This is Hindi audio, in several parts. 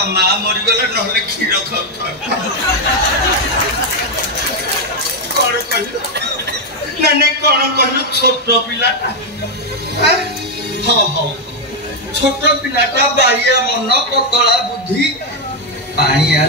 ता मां मरी गले नहले क्षीर खाउता कौन कहलु नाने कौन कहलु छोट पिलाटा हाँ हाँ छोट पिलाटा बाहिया मन पतला बुद्धि पानिया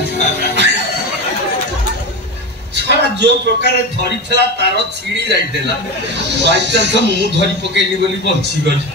छाड़ा जो प्रकार धरी थला तार छिड़ी जाइतेला बाई चांस मु धरी पकेली बोली बंची गली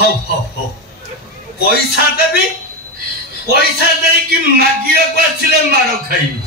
हाउ हाउ हाउ पैसा देबी पैसा दे कि मागिया को आछले मारो खाइबी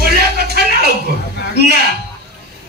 बढ़िया कथा ना हो ना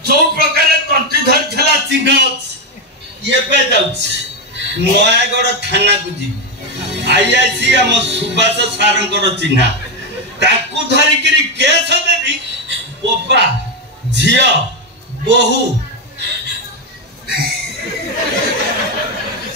जो प्रकार तंत्री धरी थला चिन्ह ये पे जाउछि नयागढ़ थाना को जी आईआईसी हम सुभाष सारंकर चिन्हा ताकू धरिकी केस देवी पोपा झिया बहु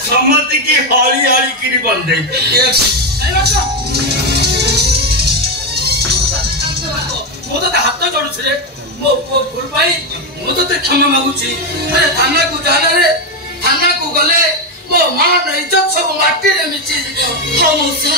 सम्मति की हली हली की बंदे मो तो हाथ जोड़ुछ रे मो भूल पाई मो तो क्षमा मागुची अरे थाना को जाना रे थाना को गले मो मां न इज्जत सब माटी रे मिची हां मौसा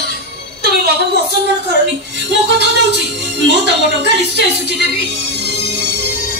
तुम बाबा को असम्मान करनी मो कथा दउची मो तम टंका निश्चय सुची देबी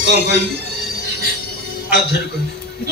कोन कहि आधर कहि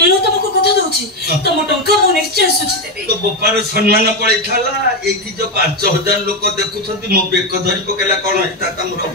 मो तुमको कथा दउची तम टंका मो निश्चय सुची देबी तो बोपार सम्मान पड़े थाला एठी जो 5000 लोक देखुछथि मो बेक धरि पकेला कोन हेता तमरो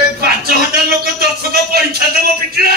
ए 5000 लोक दर्शक परीक्षा देबो पिटले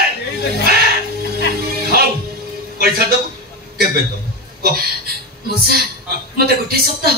हाउ पैसा देबो केबे तो को मौसा मते गोटे सप्ताह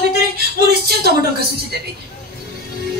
भितर मु निश्चय तम टंका सुची देबी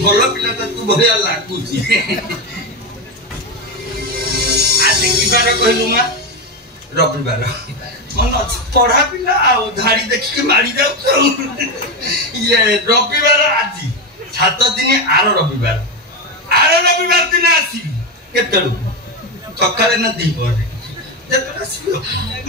भलो पिला त तू भरिया लागुची आज की बार कहलु मा रविवार मन पढ़ा पिला आ धाड़ी देखि के मारी जाऊ ये रविवार आज 7 दिन आरो रविवार दिन आसी केते सकाळे न दी पर जेते आसी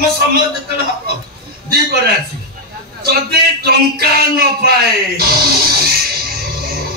मो समय जेते हो दी पर आसी जदि टंका न पाए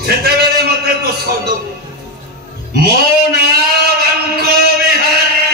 सेतेबेले मते तो शब्द मो नाम बिहारी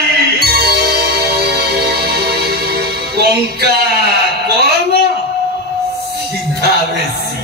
टंका कौन सीधा बेसी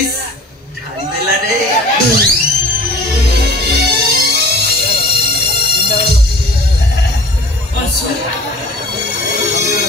इस ढाली देला रे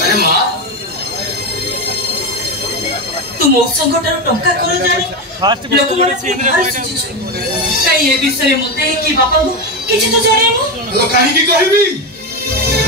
अरे मां तू मौसंगटर टंका कर जानी लोक माने कई ए विषय मते कि बापा को किछ तो जानेनु लो काहे की कहबी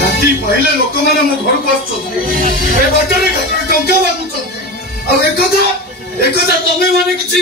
राती पहले लोक माने मो घर को आछो ए बटरे टंका मागुछ आ एक कथा तमे माने किछ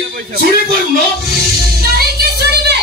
सुनी पारु न काहे की सुनिबे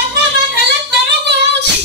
अपमान हेले तमको होउची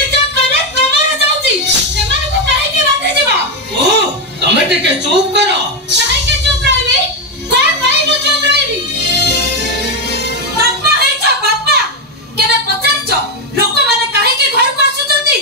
इज्जत करे तमरे जाउची सेमान को काहे की बाते जेबा ओ तमे टिके चुप करो काहे की चुप रहबी कोन भाई मु चुप रहबी बापा है छ बापा केबे पचारछ लोक माने काहे की घर को आछुचंती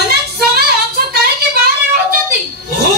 अनेक समय अंश काहे की बाहर रहउचंती ओ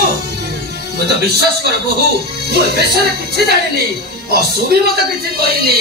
मो तो विश्वास कर बहु मो बेसरे किछ जानिनी असुबी मत किछ कहिनी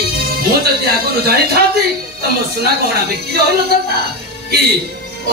मो जदि आगु जानि थाती तम सुना कोणा बिक्री होई न था कि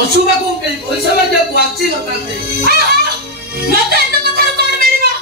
असुबा को पैसा में जो वाची न थाते मते एत कथा कोन मिलिबा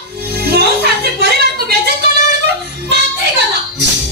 मो साथी परिवार को बेचे कोला को माथि गला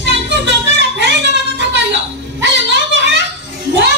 ताको डगरा फेरी दबा कथा कहियो हेले मो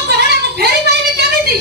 कोहड़ा को फेरी पाइबे केमिति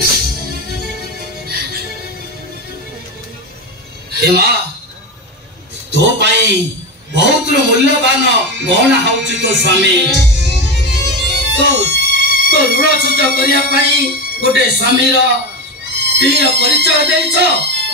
ए मां तो पाई बहुत मूल्यवान गहना होउची तो स्वामी तो ऋण सुझ करिया पाई गोटे स्वामी स्त्री परिचय देइछ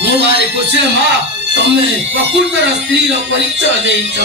मु भारी खुशी मां तमे प्रकृतर स्त्री परिचय देइछ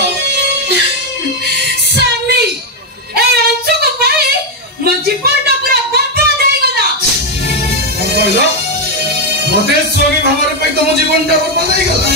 स्वामी ए अंश को पाई मो जीवन पूरा बर्बाद हो गला हम कहलो मते स्वामी भावर पे तो मो जीवनटा बर्बाद हो गला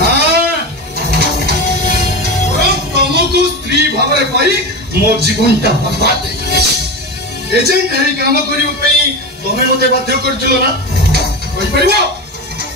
हां तमको स्त्री भावर पाई मो जीवनटा बर्बाद हो एजेंट है काम करियो पई तमे मते बाध्य करथिलो ना कहि परिबो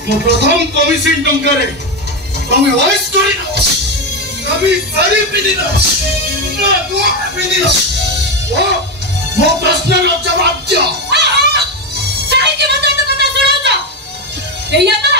मो प्रथम कमिशन टंका रे तमे वॉइस करि न कभी सारी पिनी ना दो पिनी ना ओ मो प्रश्न रो जवाब दो काहे की मते तो कथा सुनो तो एया तो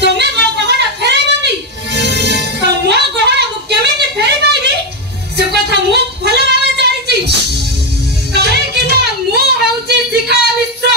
तमे मो गहना फेराई बनी तो मो गहना मु केमिति फेराई पाइबी से कथा मु भलो भाबे जानि छी काहे कि ना मु होउची शिखा मिश्र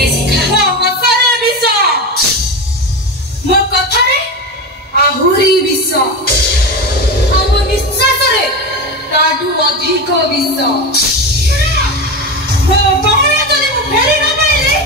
ए शिखा मो हसरे विष मो कथारे आहुरी विष आम निश्वासरे ताडू अधिक विष मो गहना जदि मु फेरि न पाइले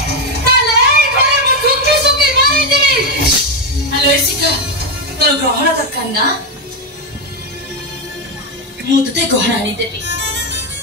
ताले एई घरे मु सुखी सुखी मरि जिबि हेलो शिखा तोर गहना दरकार ना मु तते गहना आनी देबी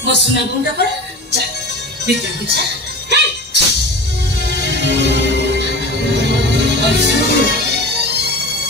मो सुना गुंडा पर जा भीतर को जा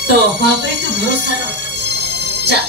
तो बापरे तू भरोसा रख जा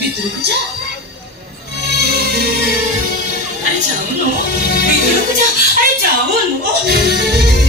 भीतर को जा अरे जाओ नो भीतर को जा अरे जाओ नो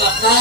पापा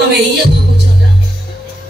तबे ये भाबुछ ना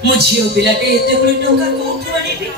मो झियो पिलाटे एते बड़ी टंका कोठु आनिबी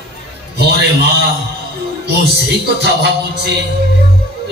अरे माँ मु सेई कथा भाबुची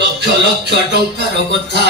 लक्ष लक्ष टंकार कथा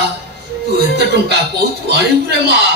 तू एते टंका कोठु आनिबु रे माँ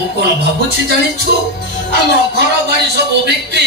मु कोन भाबुची जानिछु हम घर बाड़ी सब बिक्री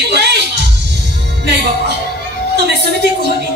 नहीं बाबा तुम समिति कहनी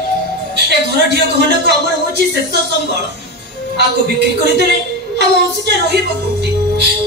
ए घर ढियो कहन को अमर होची शेष संबल आको बिक्री कर देले हम औषिटा रहिबो कोठी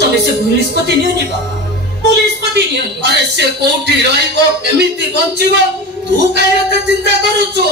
तमे से भूल निष्पत्ति नियोनी बाबा भूल निष्पत्ति नियोनी अरे से कोठी रहिबो केमिति बंचिबो तू काहे एते चिंता करूछु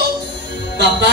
बाबा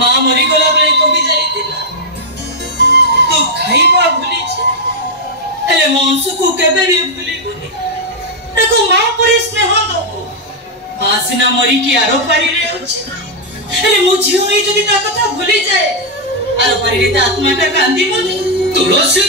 मां मरी गला बेले को भी जानी थिला तू खाइबा भूली छे एले मांस को केबे भी भूली बुनी देखो मां पर स्नेह दबो मां सिना मरी की आरो पारी रे अछि एले मु झियो ई जदी ता कथा भूली जाए आरो पारी रे आत्मा का कांदी बोली तुलसी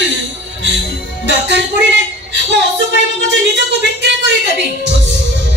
दरकार पड़िले मो असु पाई मो कछ निज को बिक्री करी देबी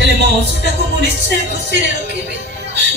एले मो असुटा को मु निश्चय खुशी रे रखिबे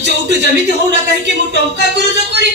जोटु जमिति हो ना कहि कि मु टंका गुरुज करी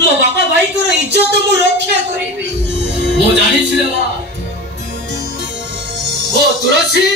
मो बापा भाई को इज्जत मु रक्षा करिबी मु जानि छिले मां ओ तुलसी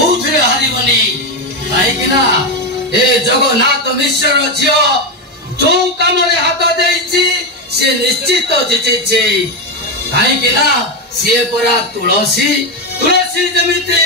ओथरे हारिबनी काहे कि ना ए जगन्नाथ मिश्र झियो जो काम रे हाथ देछि से निश्चित जितेछि काहे कि ना से परा तुलसी तुलसी जमिति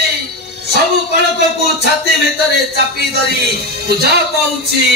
सब कणक को छाती भीतर चापी धरी पूजा पाउछि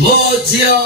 मो झियो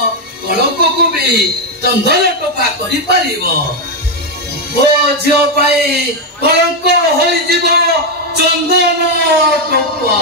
कणक को भी चंदन टोपा करि परिबो ओ झियो पाई कलंक होई जिवो चंदन टोपा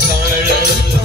Chandana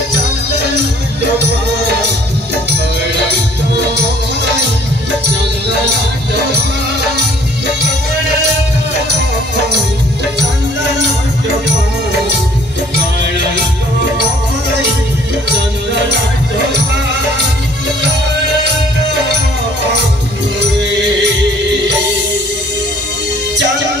चंदन